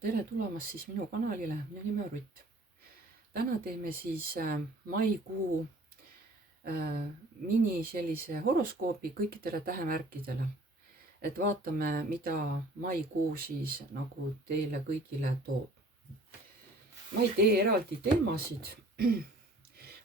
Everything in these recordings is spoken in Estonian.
Tere tulemast siis minu kanalile, minu nimi on Rutt. Täna teeme siis maikuu mini sellise horoskoobi kõikidele tähemärkidele. Et vaatame, mida maikuu siis nagu teile kõigile toob. Ma ei tee eraldi teemasid,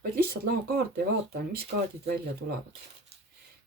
vaid lihtsalt laon kaarte ja vaatan, mis kaardid välja tulevad.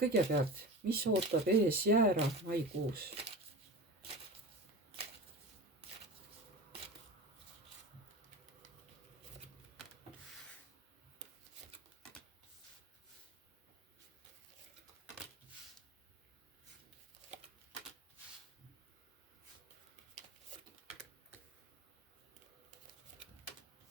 Kõigepealt, mis ootab ees jäära maikuus?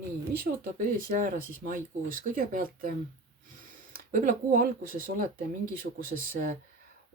Nii, mis ootab ees jäära siis maikuus? Kõigepealt võib-olla kuu alguses olete mingisugusesse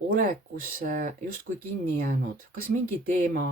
olekusse justkui kinni jäänud. Kas mingi teema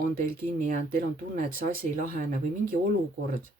on teil kinni jäänud, teil on tunne, et see asi ei lahene või mingi olukord,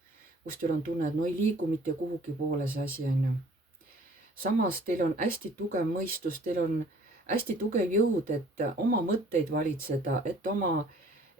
kus teil on tunne, et no ei liigu mitte kuhugi poole see asi on ju. Samas teil on hästi tugev mõistus, teil on hästi tugev jõud, et oma mõtteid valitseda,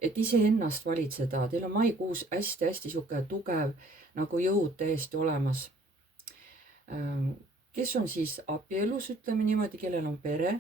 et iseennast valitseda. Teil on maikuus hästi sihuke tugev nagu jõud täiesti olemas. Kes on siis abielus, ütleme niimoodi, kellel on pere,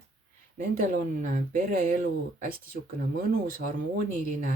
nendel on pereelu hästi sihukene mõnus, harmooniline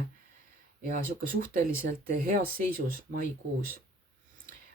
ja sihuke suhteliselt heas seisus maikuus.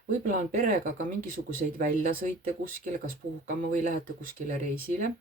Võib-olla on perega ka mingisuguseid väljasõite kuskile, kas puhkama või lähete kuskile reisile.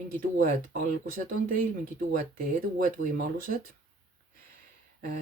Mingid uued algused on teil, mingid uued teed, uued võimalused.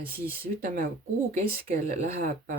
Siis ütleme, kuu keskel läheb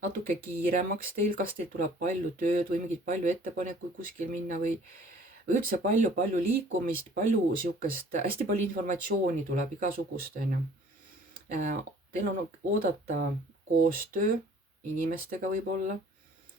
natuke kiiremaks teil, kas teil tuleb palju tööd või mingid palju ettepanekuid kuskil minna või üldse palju liikumist, palju sihukest, hästi palju informatsiooni tuleb igasugust, on ju. Teil on oodata koostöö inimestega võib-olla.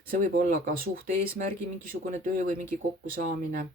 See võib olla ka suhte eesmärgi mingisugune töö või mingi kokkusaamine.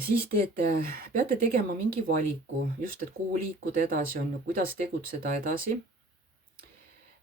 Siis peate tegema mingi valiku, just et kuhu liikuda edasi on ju, kuidas tegutseda edasi.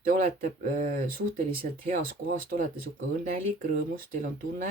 Te olete suhteliselt heas kohas, te olete sihuke õnnelik, rõõmus, teil on tunne,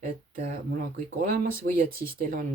et mul on kõik olemas või et siis teil on,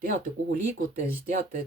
teate kuhu liigute ja siis teate,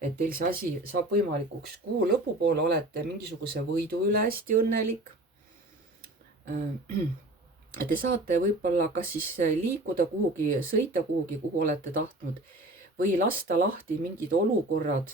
et teil see asi saab võimalikuks. Kuu lõpupoole olete mingisuguse võidu üle hästi õnnelik. Te saate võib-olla kas siis liikuda kuhugi, sõita kuhugi, kuhu olete tahtnud või lasta lahti mingid olukorrad,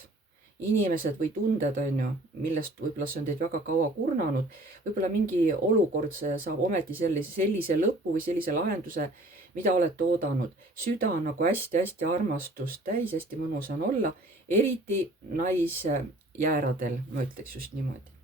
inimesed või tunded on ju, millest võib-olla see on teid väga kaua kurnanud. Võib-olla mingi olukord saab ometi sellise lõpu või sellise lahenduse, mida olete oodanud. Süda on nagu hästi armastust täis, hästi mõnus on olla, eriti naisjääradel, ma ütleks just niimoodi.